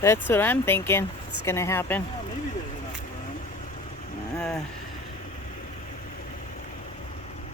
That's what I'm thinking. It's gonna happen. Well, maybe there's enough room.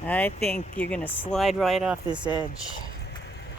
I think you're gonna slide right off this edge.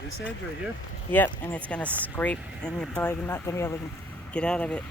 This edge right here? Yep, and it's gonna scrape, and you're probably not gonna be able to get out of it.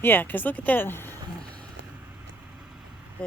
Yeah, because look at that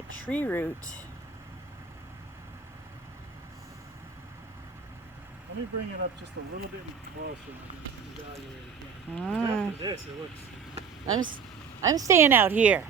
tree root. Let me bring it up just a little bit closer and evaluate it again. After this, it looks... I'm staying out here.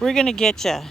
We're gonna get you. I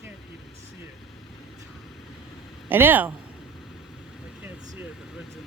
can't even see it. I know. I can't see it. The hood's in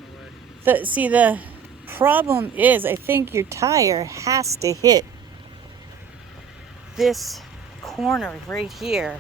the way. See, the problem is, I think your tire has to hit this corner right here.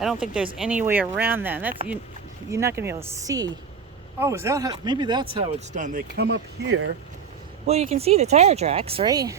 I don't think there's any way around that. That's you're not gonna be able to see. Oh, is that how? Maybe that's how it's done. They come up here. Well, you can see the tire tracks, right?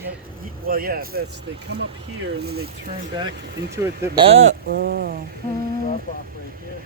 Well, yeah. They come up here and then they turn back into it. And drop off right here.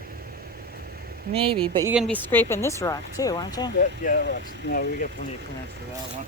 Maybe, but you're gonna be scraping this rock too, aren't you? Yeah, that rocks. No, we got plenty of clearance for that one.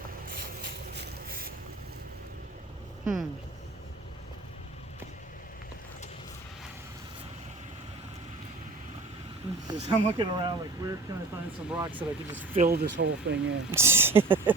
Because I'm looking around like, where can I find some rocks that I could just fill this whole thing in?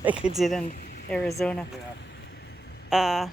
Like we did in Arizona. Yeah. I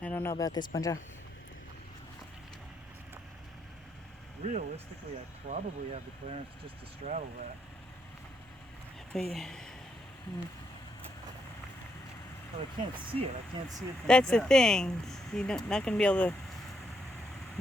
don't know about this, Bunja. Realistically, I probably have the clearance just to straddle that. But I can't see it. I can't see it from That's there. the thing. You're not going to be able to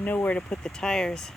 know where to put the tires.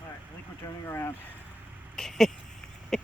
All right, I think we're turning around. Okay.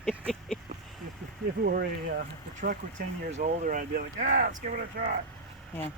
If the truck were 10 years older, I'd be like, let's give it a shot. Yeah.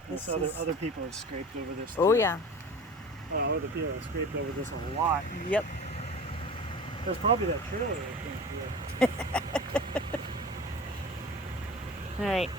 Other people have scraped over this. Oh, too. yeah. Other people have scraped over this a lot. Yep. There's probably that trailer, I think. All right.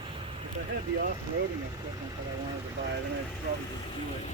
If I had the off-roading equipment that I wanted to buy, then I'd probably just do it.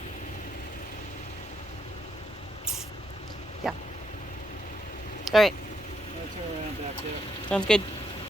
Yeah. All right. I'll turn around back there. Sounds good.